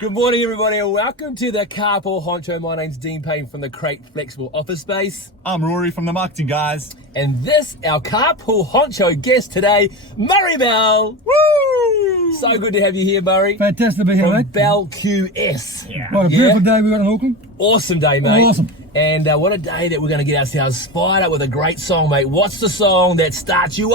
Good morning, everybody, and welcome to the Carpool Honcho. My name's Dean Payne from the Crate Flexible Office Space. I'm Rory from the Marketing Guys. And this, our Carpool Honcho guest today, Murray Bell. Woo! So good to have you here, Murray. Fantastic to be here, From mate. Bell QS. Yeah. What a beautiful day we got in Auckland. Awesome day, mate. Awesome. And what a day that we're going to get ourselves fired up with a great song, mate. What's the song that starts you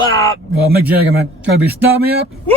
up? Well, Mick Jagger, mate. Gotta be Start Me Up. Woo!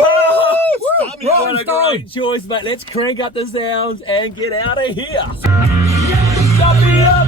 Start me What up. a great choice, mate. Let's crank up the sounds and get out of here. Stop me up.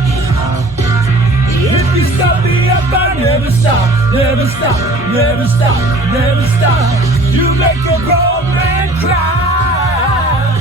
If you stop me up, I never stop, never stop, never stop, never stop. You make a grown man cry.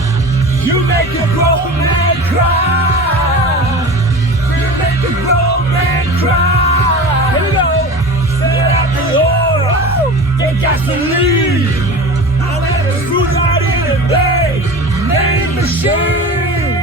You make a grown man cry. You make a grown man cry. Here we go. Stare out the door. Get gasoline. I'll let the screws out in a day. Name machine.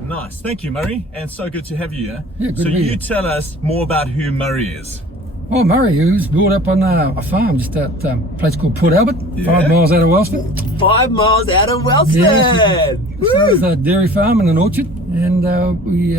Woo! Nice, thank you, Murray, and so good to have you here. Yeah, good so to be you here. tell us more about who Murray is. Oh, Murray, who's brought up on a farm just at a place called Port Albert, Yeah. 5 miles out of Wellsford. 5 miles out of Wellsford. Yeah. So it's a dairy farm and an orchard, and we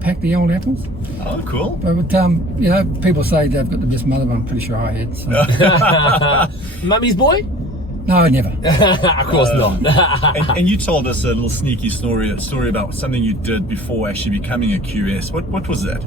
pack the old apples. Oh, cool. But you know, people say they've got the best mother, but I'm pretty sure I had. So. Mummy's boy? No, never. Of course not. and you told us a little sneaky story about something you did before actually becoming a QS. What was that?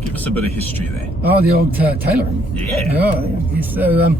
Give us a bit of history there. Oh, the old tailoring. Yeah. Oh, yeah. So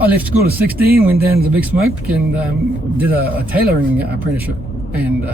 I left school at 16, went down to the Big Smoke and did a tailoring apprenticeship. And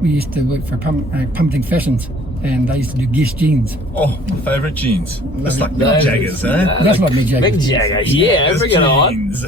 we used to work for Pumping Fashions, and they used to do Guess jeans. Oh, my favourite jeans. That's like Those- Mick Jagger's, huh? That's like Mick Jagger. Mick Jagger, yeah, Guess bring it on. jeans.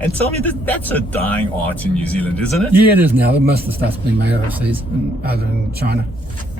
And tell me, that's a dying art in New Zealand, isn't it? Yeah, it is now. Most of the stuff's been made overseas, other than China.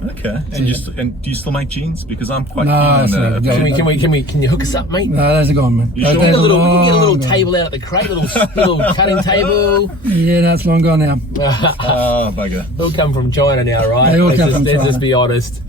Okay. And do you still make jeans? Because I'm quite No, keen on sorry, Can you hook us up, mate? No, those are gone, man. You Those sure? days We are can get a little long gone. table out at the crate, little cutting table. Yeah, no, it's long gone now. Oh, bugger. They'll come from China now, right? They all come from Let's just China. be honest.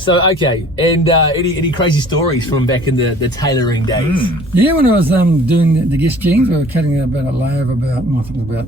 So, okay, and any crazy stories from back in the tailoring days? Yeah, when I was doing the Guess jeans, we were cutting about a layer of about, I think it was about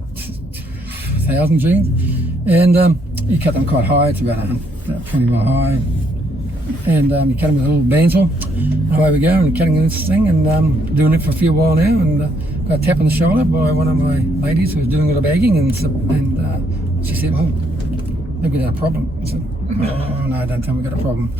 1,000 jeans. And you cut them quite high, it's about 20 mile high. And you cut them with a little bandsaw. And away we go, and cutting this thing, and doing it for a few while now. And got a tap on the shoulder by one of my ladies who was doing a lot of bagging, and she said, "Oh, maybe we got a problem." I said, "Oh no, don't tell me we got a problem."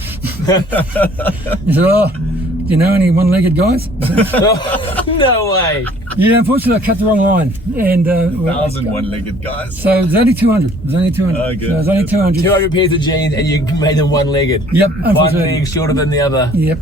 He said, "Oh, do you know any one-legged guys?" I said, No way. yeah, unfortunately, I cut the wrong line, and 1,000 one-legged guys. so it was only 200. It was only 200. Oh, good, So it was only good. 200. 200 pairs of jeans and you made them one-legged. Yep, One unfortunately. leg shorter than the other. Yep.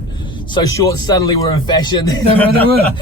So short suddenly we're in fashion. They were.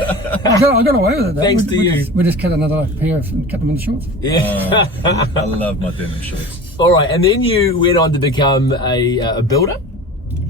I got away with it though. Thanks to you. We just cut another pair and cut them in the shorts. Yeah. I love my denim shorts. All right, and then you went on to become a builder?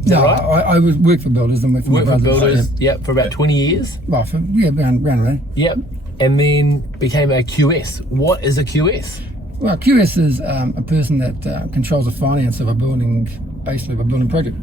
Is that No, right? I was work for builders and work for Worked my for brothers. builders, yep, for about 20 years. Well, round around. Yep. And then became a QS. What is a QS? Well, QS is a person that controls the finance of a building, basically of a building project.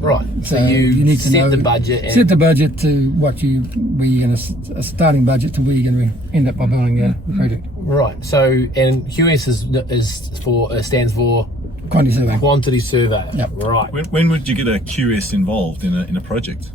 Right. So So you need to set know the budget. And set the budget to where you're going to a starting budget to where you're going to end up by building the project. Right. So and QS stands for Quantity survey. quantity surveyor. Yep. Right. When would you get a QS involved in a project?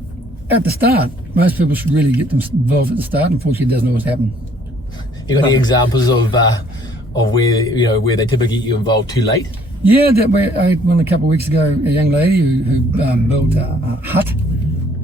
At the start, most people should really get them involved at the start. Unfortunately, it doesn't always happen. You got any examples of where they typically get you involved too late? Yeah, I had one a couple of weeks ago, a young lady who built a hut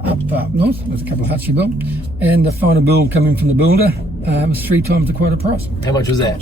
up north. There's a couple of huts she built, and the final bill coming from the builder was 3 times the quoted price. How much was that?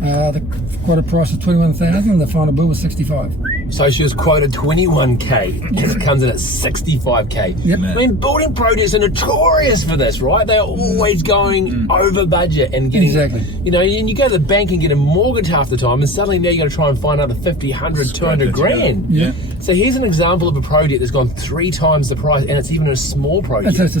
The quoted price was 21,000. The final bill was 65. So she was quoted 21k. It comes in at 65k. Yep. I mean, building projects are notorious for this, right? They're always going over budget and getting, Exactly. you know, and you go to the bank and get a mortgage half the time, and suddenly now you got to try and find another 50, 100, 200 grand. Yeah. So here's an example of a project that's gone 3 times the price, and it's even a small project. It's a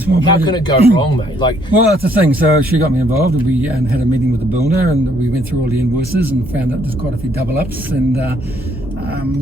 small How project. can it go wrong, mate? Like, Well, that's the thing. So she got me involved, and we had a meeting with the builder, and we went through all the invoices and found out there's quite a few double ups, and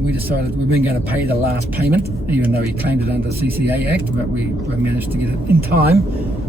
we decided we weren't going to pay the last payment, even though he claimed it under the CCA Act, but we managed to get it in time.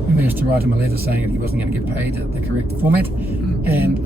We managed to write him a letter saying that he wasn't going to get paid at the correct format, and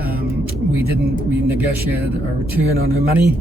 we negotiated a return on her money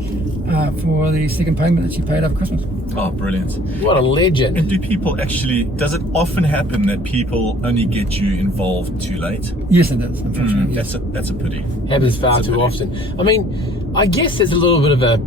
for the second payment that she paid over Christmas. Oh, brilliant. What a legend. And do people actually, does it often happen that people only get you involved too late? Yes, it does, unfortunately. Yes. That's a pity. Happens far too often. I mean, I guess there's a little bit of a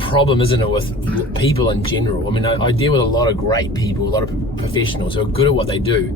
problem, isn't it, with people in general? I mean, I deal with a lot of great people, a lot of professionals who are good at what they do,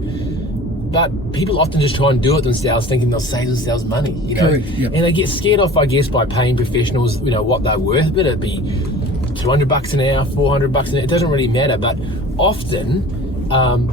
but people often just try and do it themselves, thinking they'll save themselves money, you know. Correct, yep. And they get scared off, I guess, by paying professionals, you know, what they're worth. But it'd be $200 an hour, $400 an hour. It doesn't really matter. But often,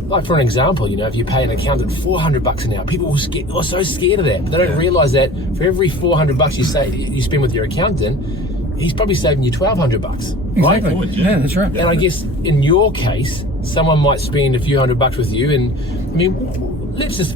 like for an example, you know, if you pay an accountant $400 an hour, people are so scared of that. They don't realise that for every $400 you spend with your accountant, he's probably saving you $1,200. Right? Exactly. Yeah, that's right. And I guess in your case, someone might spend a few $100 with you, and I mean,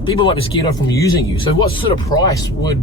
people might be scared off from using you. So what sort of price would,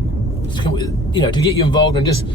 you know, to get you involved and just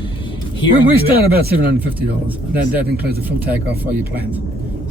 hearing We you start out? about $750. That includes a full takeoff for your plans.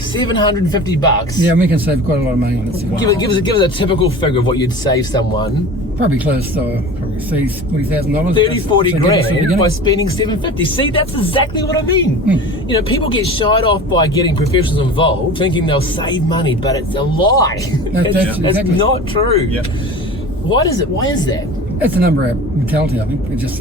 $750. Yeah, we can save quite a lot of money on it. Wow. Give us a typical figure of what you'd save someone. Probably close to $40,000. 30, 40 So get us to the grand beginning. by spending $750. See, that's exactly what I mean. You know, people get shied off by getting professionals involved, thinking they'll save money, but it's a lie. That's It's exactly. not true. Yeah. Why is that? It's a number of mentality, I think. It's just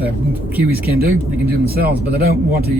Kiwis can do. They can do themselves, but they don't want to.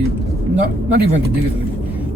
Not everyone can do it.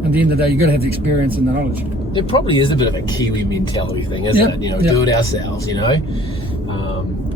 At the end of the day, you've got to have the experience and the knowledge. There probably is a bit of a Kiwi mentality thing, isn't Yep, it? You know, yep. do it ourselves, you know.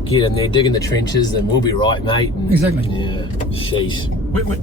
Get in there, dig in the trenches, and we'll be right, mate. And, Exactly. Yeah, sheesh.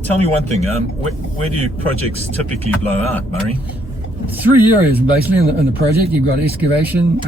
Tell me one thing. Where do projects typically blow out, Murray? 3 areas basically in the project. You've got excavation,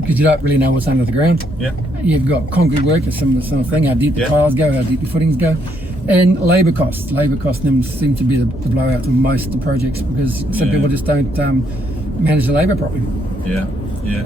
because you don't really know what's under the ground. Yeah. You've got concrete work, that's some of the thing, how deep the Yeah. tiles go, how deep the footings go. And labour costs. Labour costs seem to be the blowout of most of the projects, because some Yeah. people just don't manage the labour properly. Yeah. Yeah.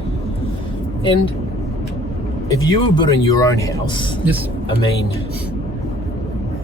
And if you were building your own house, Yes. I mean,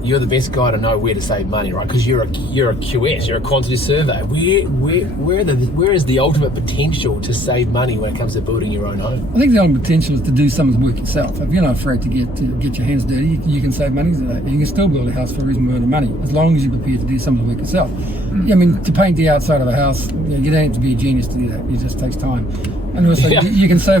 you're the best guy to know where to save money, right? Because you're a QS, you're a quantity surveyor. Where is the ultimate potential to save money when it comes to building your own home? I think the only potential is to do some of the work yourself. If you're not afraid to get your hands dirty, you can save money. You can still build a house for a reasonable amount of money, as long as you're prepared to do some of the work yourself. I mean, to paint the outside of a house, you don't have to be a genius to do that. It just takes time. And also, Yeah. you can save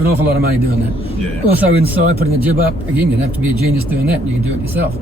an awful lot of money doing that. Yeah. Also, inside, putting a jib up, again, you don't have to be a genius doing that. You can do it yourself.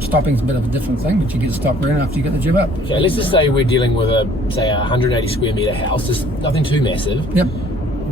Stopping's a bit of a different thing, but you get to stop around after you get the jib up. Okay, let's just say we're dealing with a 180 square metre house, just nothing too massive. Yep.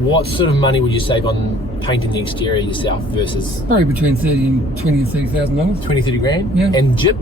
What sort of money would you save on painting the exterior yourself versus Probably between $20,000 and $30,000. 20, 30 grand? Yeah. And jib?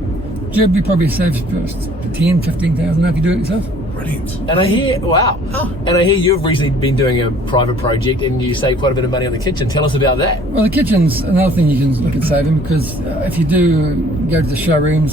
Jib, you probably save $10,000, $15,000 if you do it yourself. Brilliant. And I hear, wow. And I hear you've recently been doing a private project and you save quite a bit of money on the kitchen. Tell us about that. Well, the kitchen's another thing you can look at saving, because if you do go to the showroom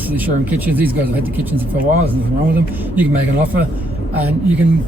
kitchens, these guys have had the kitchens for a while, there's nothing wrong with them. You can make an offer and you can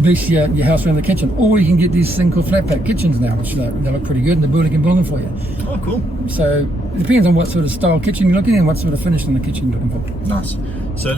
boost your house around the kitchen. Or you can get these thing called flat pack kitchens now, which they look pretty good, and the builder can build them for you. Oh, cool. So it depends on what sort of style kitchen you're looking at and what sort of finish in the kitchen you're looking for. Nice. So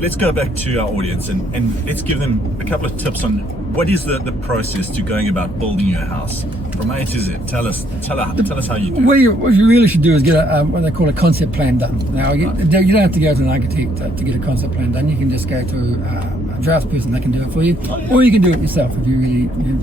let's go back to our audience and let's give them a couple of tips on what is the process to going about building your house from A to Z. Tell us how you do it. What you really should do is get what they call a concept plan done. Now, you don't have to go to an architect to get a concept plan done. You can just go to a draftsperson that can do it for you, or you can do it yourself if you're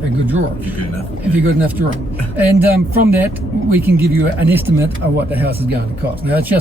a good drawer. You're good enough. If you're good enough drawing. And from that, we can give you an estimate of what the house is going to cost. Now, it's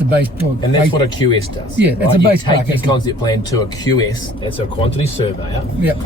a base book. And that's what a QS does. Yeah, it's right? a base You take pack, your isn't it? concept plan to a QS, that's a quantity surveyor, Yep,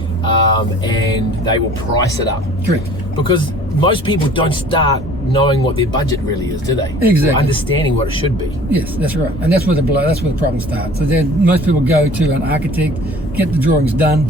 and they will price it up. correct. Because most people don't start knowing what their budget really is, do they? Exactly. Or understanding what it should be. Yes, that's right. And that's where the problem starts. So then most people go to an architect, get the drawings done,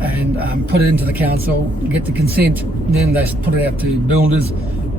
and put it into the council, get the consent, then they put it out to builders,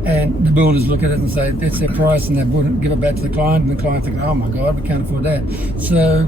and the builders look at it and say that's their price, and they wouldn't give it back to the client, and the client thinking, oh my God, we can't afford that. So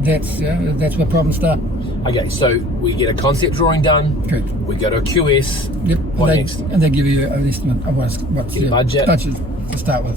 that's where problems start. Okay, so we get a concept drawing done. Correct. We go to a QS. Yep. What and next? And they give you an estimate of what's Your budget. to start with.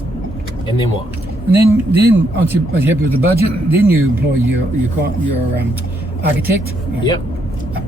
And then what? And then once you're happy with the budget, then you employ your architect. Yep.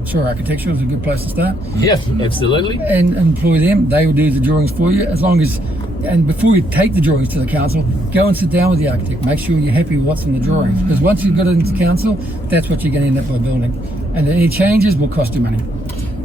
Sure, architecture is a good place to start. Yeah, absolutely. And employ them. They will do the drawings for you. And before you take the drawings to the council, go and sit down with the architect. Make sure you're happy with what's in the drawings. Because once you've got it into council, that's what you're going to end up by building. And any changes will cost you money.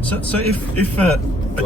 So if a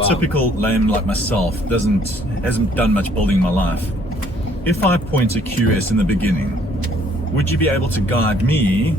typical layman like myself hasn't done much building in my life, if I point a QS in the beginning, would you be able to guide me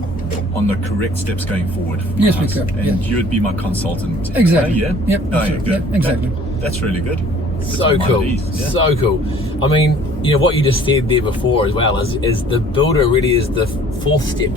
on the correct steps going forward? Yes, we could. And you would be my consultant. Exactly. Yeah. Yep. Oh, yeah, good. Yep, exactly. That's really good. So cool. Yeah. So cool. I mean, you know, what you just said there before as well is the builder really is the fourth step,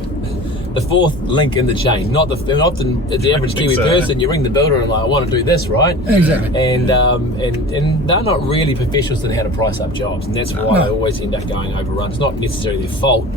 the fourth link in the chain. Not often the average Kiwi person, you ring the builder and like, I want to do this, right? Exactly. And they're not really professionals in how to price up jobs, and that's why they always end up going overrun. It's not necessarily their fault.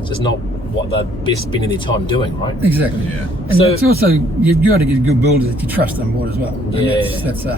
It's just not what they're best spending their time doing, right? Exactly. Yeah. And So- it's also, you've got to get a good builder that you trust on board as well. And Yeah. That's a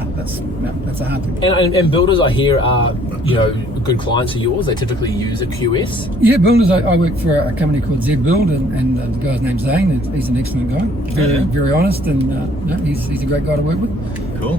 hard thing. And builders I hear are, you know, good clients of yours. They typically use a QS. Yeah, builders. I work for a company called Z Build, and the guy's name's Zane. And he's an excellent guy. Very honest, and he's a great guy to work with. Cool.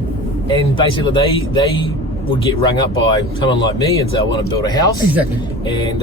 And basically they would get rung up by someone like me and say, I want to build a house. Exactly. And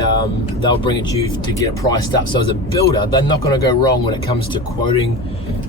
they'll bring it to you to get it priced up. So as a builder, they're not going to go wrong when it comes to quoting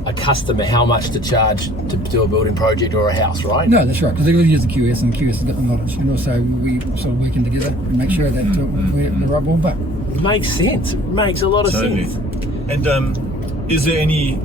a customer how much to charge to do a building project or a house, right? No, that's right, because they're going to use the QS, and the QS has got the knowledge. And also, we sort of working together and make sure that we're the right ballpark. Makes sense. Makes a lot of sense. And is there any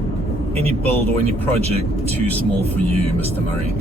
build or any project too small for you, Mr. Murray?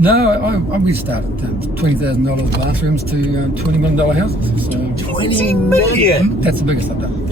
No, we start at $20,000 bathrooms to $20 million houses. So 20 million? that's the biggest I've done.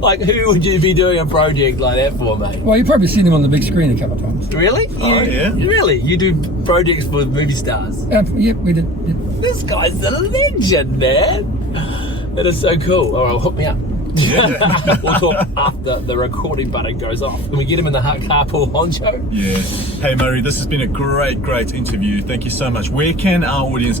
Like, who would you be doing a project like that for, mate? Well, you've probably seen him on the big screen a couple of times. Really? Oh, yeah. Really? You do projects for movie stars? Yep, we did. Yep. This guy's a legend, man. That is so cool. All right, hook me up. Yeah. We'll talk after the recording button goes off. Can we get him in the carpool honcho? Yeah. Hey, Murray, this has been a great interview. Thank you so much. Where can our audience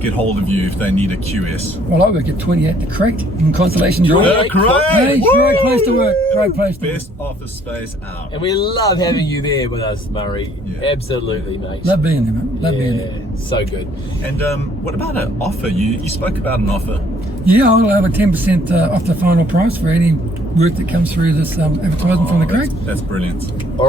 get hold of you if they need a QS? Well, I work at 28 The Creek in Constellation Drive. Great. Hey, great place to work. Great place to work. Best office space out. And we love having you there with us, Murray. Yeah. Absolutely, mate. Love being there, man. Love being there. So good. And what about an offer? You spoke about an offer. Yeah, I'll have a 10% off the final price for any work that comes through this advertisement from the creek. That's brilliant. All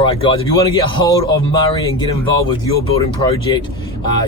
right, guys, if you want to get hold of Murray and get involved with your building project,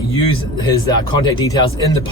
use his contact details in this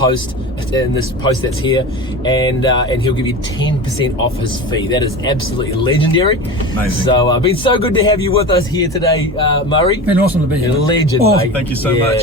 post that's here, and he'll give you 10% off his fee. That is absolutely legendary. Amazing. So been so good to have you with us here today, Murray. Been awesome to be here. Legend, Oh, mate. Thank you so much.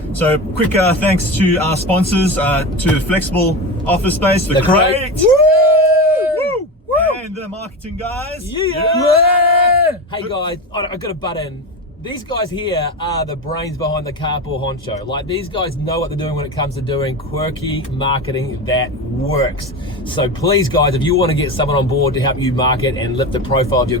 So quick thanks to our sponsors, to Flexible Office Space, the Crate. Woo! And the marketing guys. Yeah. Hey guys, I got to butt in. These guys here are the brains behind the Carpool Honcho. Like, these guys know what they're doing when it comes to doing quirky marketing that works. So please, guys, if you want to get someone on board to help you market and lift the profile of your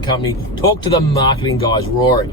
company, talk to the marketing guys, Rory.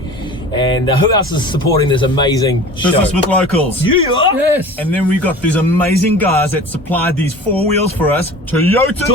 And who else is supporting this amazing show? Business with locals. Yeah. Yes. And then we got these amazing guys that supplied these 4 wheels for us. Toyota.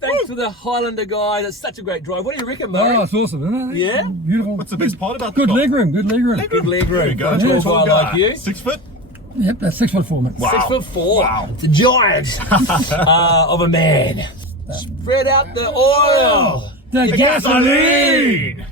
Thanks for the Highlander guys. It's such a great drive. What do you reckon, Murray? Oh, it's awesome, isn't it? Yeah? Beautiful. What's the best part about the Good car? leg room. Good leg room. Good leg There we room. go. Tall Tall guy like you. 6 foot. Yep, that's 6'4", mate. Wow. 6'4". Wow. It's a giant of a man. Spread out the oil. The gasoline.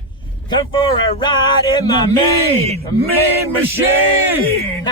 Come for a ride in my mean machine.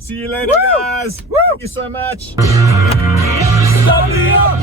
See you later, guys. Thank you so much. Stop me up.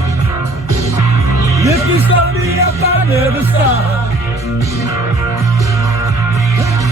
If you stop me up, I'll never stop.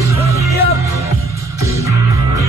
Stop me up.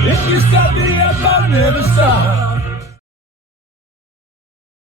If you stop me up, I'll never stop.